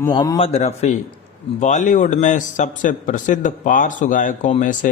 मोहम्मद रफ़ी बॉलीवुड में सबसे प्रसिद्ध पार्श्व गायकों में से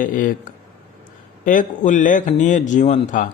एक उल्लेखनीय जीवन था।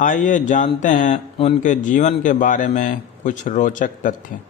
आइए जानते हैं उनके जीवन के बारे में कुछ रोचक तथ्य।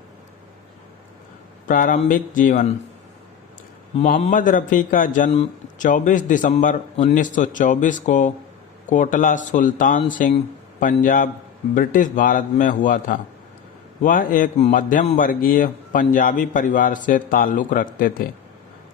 प्रारंभिक जीवन। मोहम्मद रफ़ी का जन्म 24 दिसंबर 1924 को कोटला सुल्तान सिंह, पंजाब, ब्रिटिश भारत में हुआ था। वह एक मध्यम वर्गीय पंजाबी परिवार से ताल्लुक़ रखते थे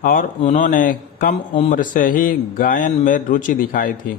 और उन्होंने कम उम्र से ही गायन में रुचि दिखाई थी।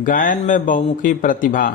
गायन में बहुमुखी प्रतिभा।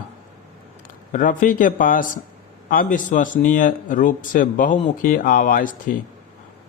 रफ़ी के पास अविश्वसनीय रूप से बहुमुखी आवाज़ थी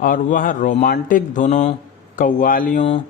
और वह रोमांटिक धुनों, कव्वालियों,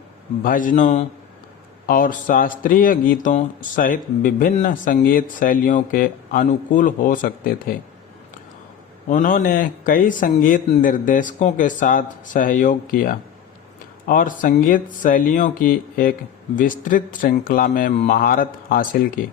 भजनों और शास्त्रीय गीतों सहित विभिन्न संगीत शैलियों के अनुकूल हो सकते थे। उन्होंने कई संगीत निर्देशकों के साथ सहयोग किया और संगीत शैलियों की एक विस्तृत श्रृंखला में महारत हासिल की।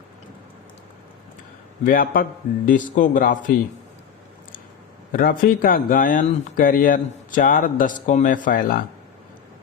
व्यापक डिस्कोग्राफी। रफ़ी का गायन करियर 4 दशकों में फैला।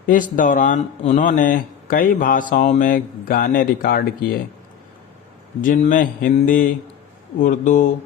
इस दौरान उन्होंने कई भाषाओं में गाने रिकॉर्ड किए, जिनमें हिंदी, उर्दू,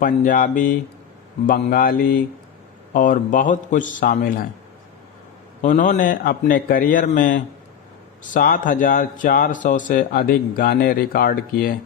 पंजाबी, बंगाली और बहुत कुछ शामिल हैं। उन्होंने अपने करियर में 7,400 से अधिक गाने रिकॉर्ड किए,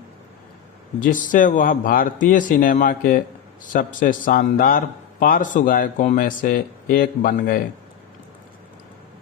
जिससे वह भारतीय सिनेमा के सबसे शानदार पार्श्व गायकों में से एक बन गए।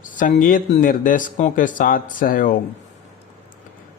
संगीत निर्देशकों के साथ सहयोग।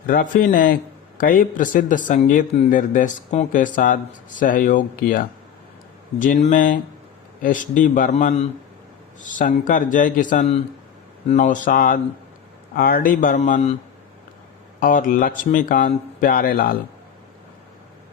रफ़ी ने कई प्रसिद्ध संगीत निर्देशकों के साथ सहयोग किया, जिनमें एस.डी. बर्मन, शंकर जयकिशन, नौशाद, आर.डी. बर्मन और लक्ष्मीकांत प्यारेलाल।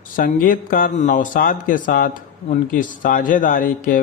संगीतकार नौशाद के साथ उनकी साझेदारी के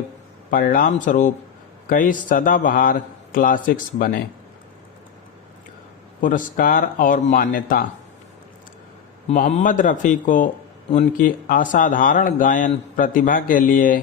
परिणामस्वरूप कई सदाबहार क्लासिक्स बने। पुरस्कार और मान्यता। मोहम्मद रफ़ी को उनकी असाधारण गायन प्रतिभा के लिए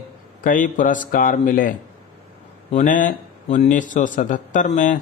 कई पुरस्कार मिले। उन्हें 1977 में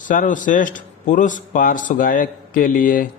सर्वश्रेष्ठ पुरुष पार्श्व गायक के लिए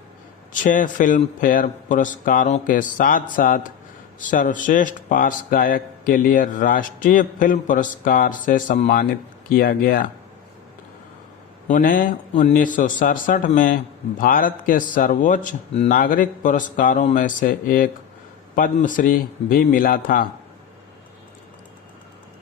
6 फिल्म फेयर पुरस्कारों के साथ साथ सर्वश्रेष्ठ पार्श्व गायक के लिए राष्ट्रीय फिल्म पुरस्कार से सम्मानित किया गया। उन्हें 1967 में भारत के सर्वोच्च नागरिक पुरस्कारों में से एक पद्मश्री भी मिला था।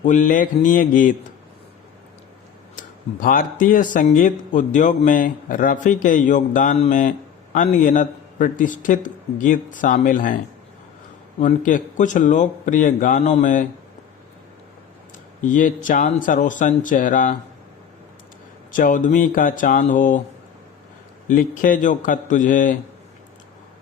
उल्लेखनीय गीत। भारतीय संगीत उद्योग में रफ़ी के योगदान में अनगिनत प्रतिष्ठित गीत शामिल हैं। उनके कुछ लोकप्रिय गानों में ये चांद सा रोशन चेहरा, चौदहवीं का चांद हो, लिखे जो खत तुझे,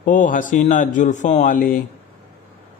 ओ हसीना जुल्फ़ों वाली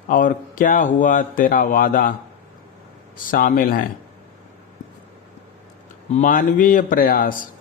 और क्या हुआ तेरा वादा शामिल हैं। मानवीय प्रयास।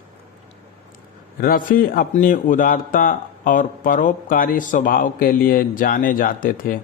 रफ़ी अपनी उदारता और परोपकारी स्वभाव के लिए जाने जाते थे।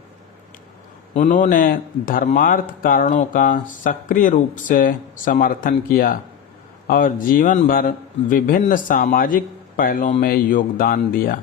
उन्होंने धर्मार्थ कारणों का सक्रिय रूप से समर्थन किया और जीवन भर विभिन्न सामाजिक पहलों में योगदान दिया।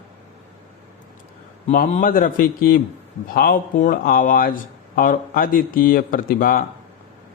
मोहम्मद रफ़ी की भावपूर्ण आवाज़ और अद्वितीय प्रतिभा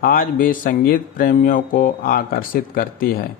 आज भी संगीत प्रेमियों को आकर्षित करती है।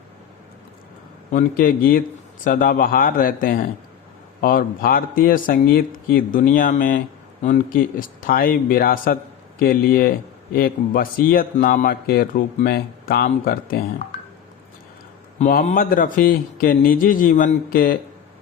उनके गीत सदाबहार रहते हैं और भारतीय संगीत की दुनिया में उनकी स्थायी विरासत के लिए एक वसीयतनामा के रूप में काम करते हैं। मोहम्मद रफ़ी के निजी जीवन के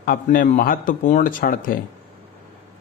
अपने महत्वपूर्ण क्षण थे।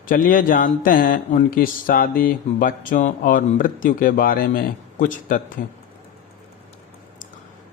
चलिए जानते हैं उनकी शादी, बच्चों और मृत्यु के बारे में कुछ तथ्य।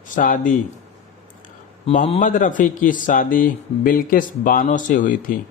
शादी। मोहम्मद रफ़ी की शादी बिल्किस बानो से हुई थी।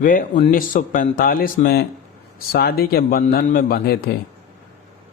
वे 1945 में शादी के बंधन में बंधे थे।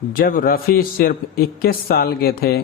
जब रफ़ी सिर्फ 21 साल के थे,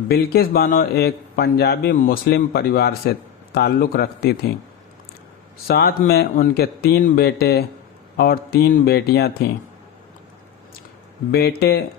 बिल्किस बानो एक पंजाबी मुस्लिम परिवार से ताल्लुक़ रखती थीं। साथ में उनके 3 बेटे और 3 बेटियां थीं। बेटे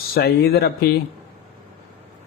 सईद रफ़ी,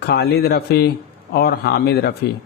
खालिद रफ़ी और हामिद रफ़ी,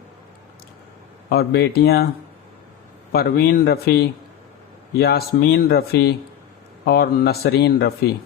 और बेटियां परवीन रफ़ी, यास्मीन रफ़ी और नसरीन रफ़ी।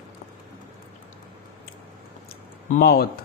मौत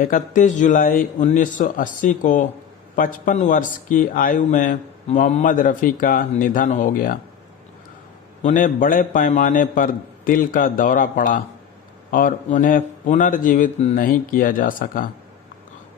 31 जुलाई 1980 को 55 वर्ष की आयु में मोहम्मद रफ़ी का निधन हो गया। उन्हें बड़े पैमाने पर दिल का दौरा पड़ा और उन्हें पुनर्जीवित नहीं किया जा सका।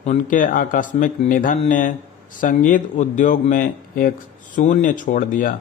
उनके आकस्मिक निधन ने संगीत उद्योग में एक शून्य छोड़ दिया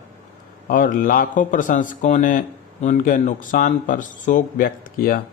और लाखों प्रशंसकों ने उनके नुकसान पर शोक व्यक्त किया।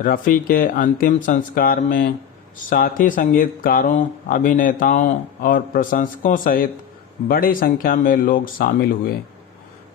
रफ़ी के अंतिम संस्कार में साथी संगीतकारों, अभिनेताओं और प्रशंसकों सहित बड़ी संख्या में लोग शामिल हुए,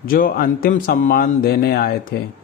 जो अंतिम सम्मान देने आए थे।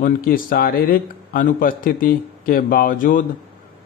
उनकी शारीरिक अनुपस्थिति के बावजूद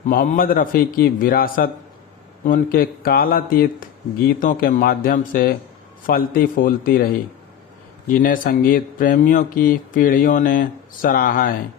मोहम्मद रफ़ी की विरासत उनके कालातीत गीतों के माध्यम से फलती फूलती रही, जिन्हें संगीत प्रेमियों की पीढ़ियों ने सराहा है।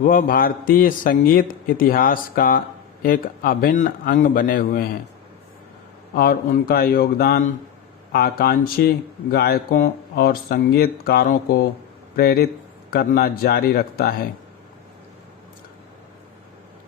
वह भारतीय संगीत इतिहास का एक अभिन्न अंग बने हुए हैं और उनका योगदान आकांक्षी गायकों और संगीतकारों को प्रेरित करना जारी रखता है।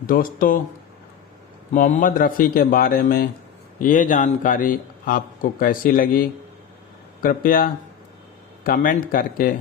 दोस्तों, मोहम्मद रफ़ी के बारे में ये जानकारी आपको कैसी लगी? कृपया कमेंट करके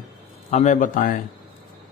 हमें बताएं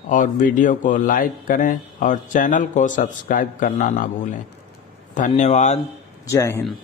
और वीडियो को लाइक करें और चैनल को सब्सक्राइब करना ना भूलें। धन्यवाद। जय हिंद।